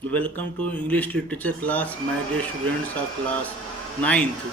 Welcome to English literature class, my dear students of class ninth.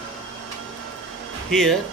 Here,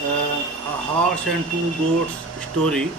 a horse and two goats story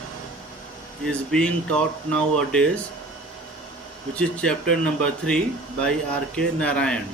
is being taught nowadays, which is chapter number 3 by R.K. Narayan.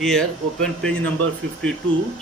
Here, open page number 52,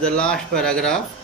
the last paragraph.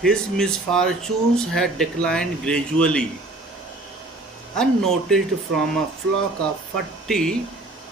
His misfortunes had declined gradually, unnoticed from a flock of 40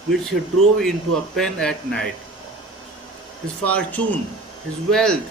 which he drove into a pen at night. His fortune, his wealth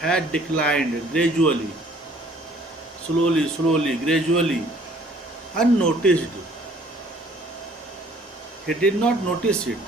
had declined gradually, slowly, gradually, unnoticed. He did not notice it.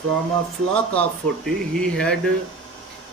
From a flock of 40, he had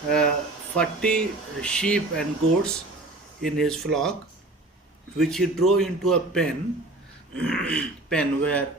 40 sheep and goats in his flock, which he drove into a pen, pen where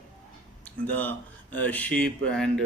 the sheep and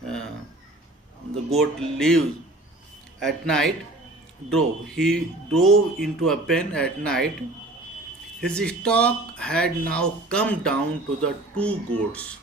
the goat live at night. He drove into a pen at night. His stock had now come down to the two goats.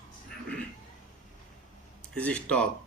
His stock,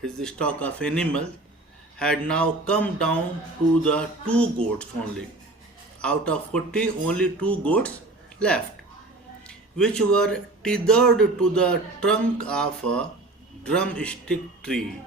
his stock of animal had now come down to the two goats only. Out of 40, only two goats left, which were tethered to the trunk of a drumstick tree,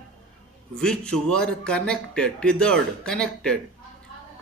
which were connected to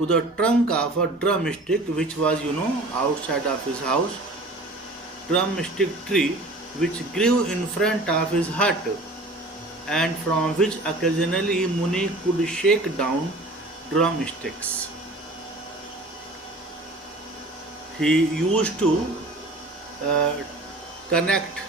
the trunk of a drumstick, which was, outside of his house, drumstick tree, which grew in front of his hut, and from which occasionally Muni could shake down drumsticks. He used to uh, connect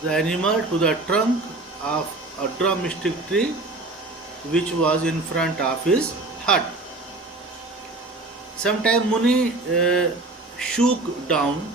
the animal to the trunk of a drumstick tree which was in front of his hut. Sometime Muni shook down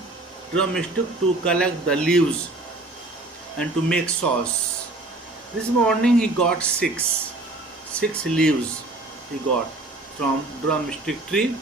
drumstick to collect the leaves and to make sauce. This morning he got six leaves he got from drumstick tree.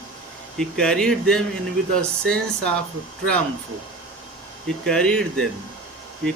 He carried them in with a sense of triumph. He carried them. He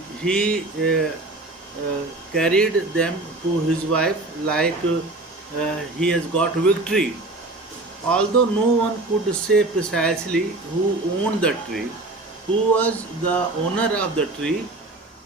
carried them to his wife like he has got victory. Although no one could say precisely who owned the tree, who was the owner of the tree,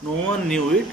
no one knew it,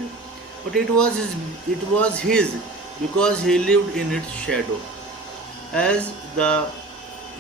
but it was his because he lived in its shadow. As the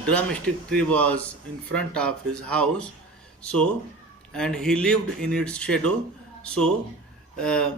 drumstick tree was in front of his house, so and he lived in its shadow, so uh,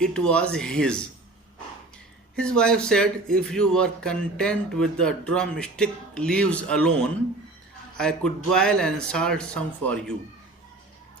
it was his. His wife said, "If you were content with the drumstick leaves alone, I could boil and salt some for you."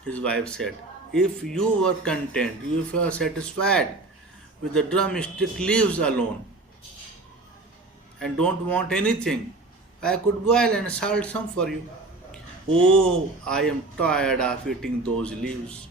His wife said, "If you were content, if you are satisfied with the drumstick leaves alone and don't want anything, I could boil and salt some for you." "Oh, I am tired of eating those leaves,"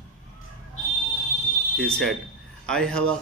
he said. "I have a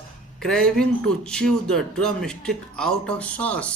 craving to chew the drumstick out of sauce.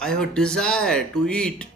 I have a desire to eat,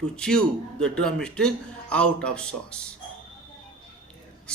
to chew the drumstick out of sauce.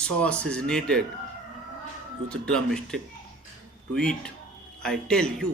Sauce is needed with drumstick to eat, I tell you.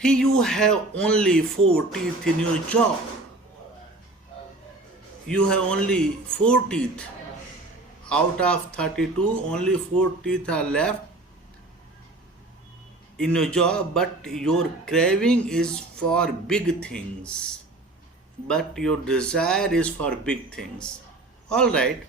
You have only four teeth in your jaw. You have only four teeth. Out of 32, only four teeth are left in your jaw, but your craving is for big things. But your desire is for big things. All right,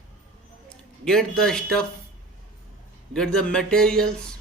get the stuff, get the materials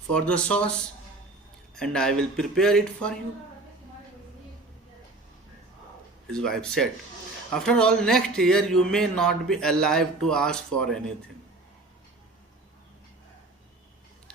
for the sauce, and I will prepare it for you," his wife said. "After all, next year you may not be alive to ask for anything."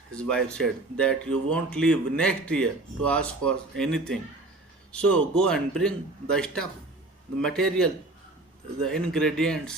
His wife said that you won't live next year to ask for anything. So go and bring the stuff, the material, the ingredients.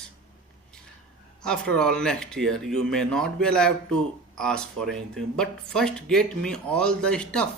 After all, next year you may not be alive to ask for anything. But first get me all the stuff,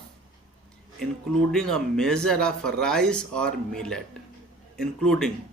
including a measure of rice or millet. including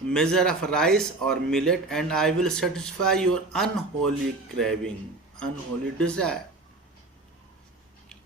measure of rice or millet, and I will satisfy your unholy craving, unholy desire.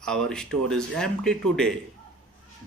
Our store is empty today.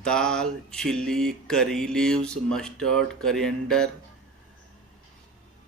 Dal, chili, curry leaves, mustard, coriander,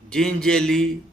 gingerly,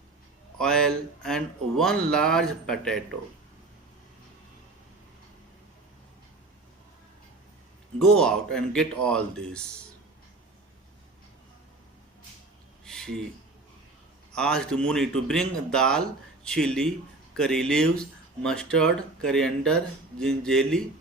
oil, and one large potato. Go out and get all this. She asked Muni to bring dal, chili, curry leaves, mustard, coriander, gingerly,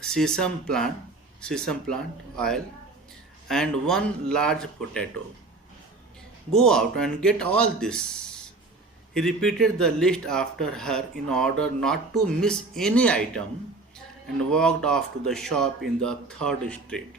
sesame plant oil, and one large potato. Go out and get all this. He repeated the list after her in order not to miss any item and walked off to the shop in the third street.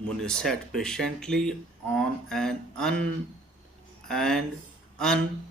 Muni sat patiently on an and un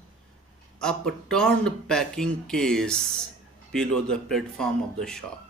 upturned packing case below the platform of the shop.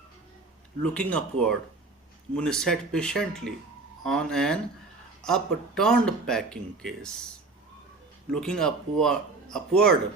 Looking upward, Muni sat patiently on an upturned packing case. Looking upward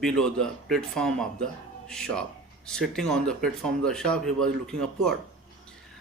below the platform of the shop. Sitting on the platform of the shop, he was looking upward.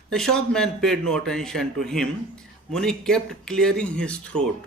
The shopman paid no attention to him. Muni kept clearing his throat.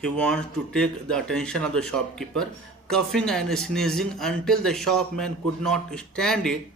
He wants to take the attention of the shopkeeper, coughing and sneezing until the shopman could not stand it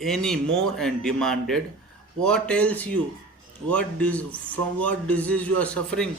any more and demanded, "What ails you? From what disease you are suffering?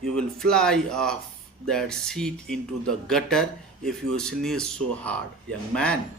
You will fly off that seat into the gutter if you sneeze so hard, young man.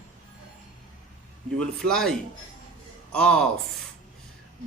You will fly off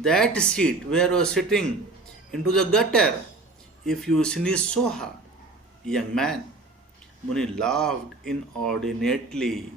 that seat where you are sitting into the gutter if you sneeze so hard, young man." Muni laughed inordinately,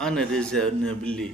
unreasonably,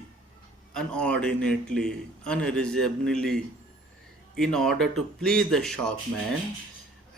in order to please the shopman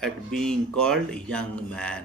at being called young man.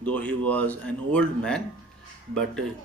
Though he was an old man, but the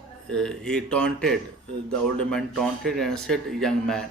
older man taunted and said, "Young man."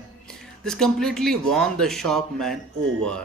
This completely won the shopman over.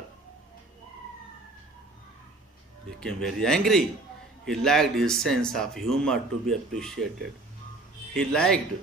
He became very angry. He liked his sense of humor to be appreciated. He liked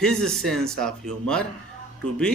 his sense of humor to be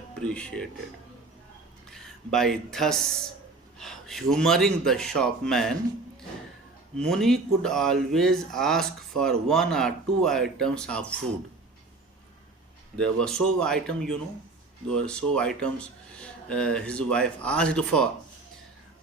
appreciated. By thus humoring the shopman, Muni could always ask for one or two items of food. There were so items, there were so items his wife asked for.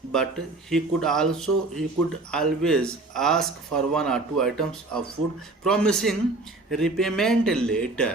But he could always ask for one or two items of food, promising repayment later.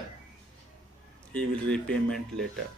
He will repayment later.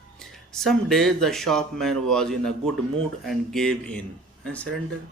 Some days the shopman was in a good mood and gave in and surrendered.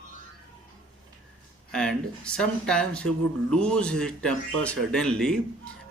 And sometimes he would lose his temper suddenly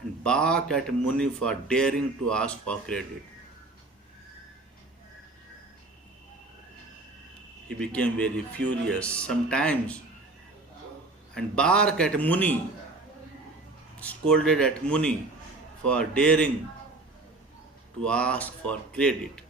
and bark at Muni for daring to ask for credit. He became very furious sometimes and barked at Muni, scolded at Muni for daring to ask for credit.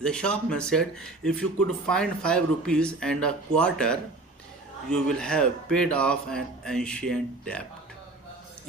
The shopman said, "If you could find 5 rupees and a quarter, you will have paid off an ancient debt."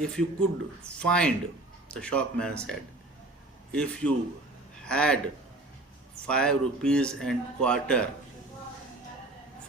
If you could find, the shopman said, if you had 5 rupees and quarter,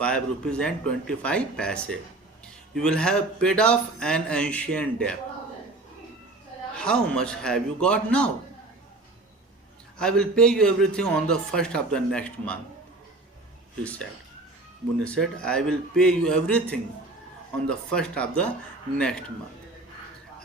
5 rupees and 25 paise, you will have paid off an ancient debt. How much have you got now? I will pay you everything on the first of the next month, he said. Muni said, I will pay you everything on the first of the next month.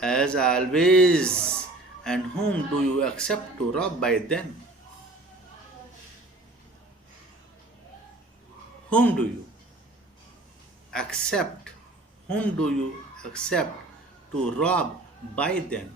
As always, and whom do you accept to rob by then? Whom do you accept? Whom do you accept to rob by then?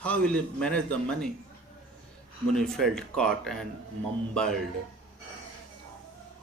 How will you manage the money? Muni felt caught and mumbled.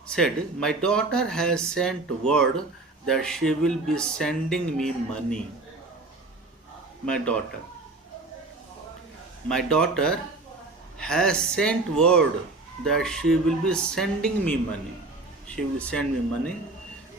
Said, my daughter has sent word that she will be sending me money. My daughter. My daughter has sent word that she will be sending me money. She will send me money.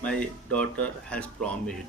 My daughter has promised.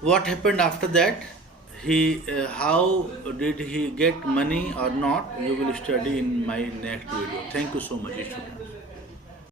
What happened after that? How did he get money or not? You will study in my next video. Thank you so much, students.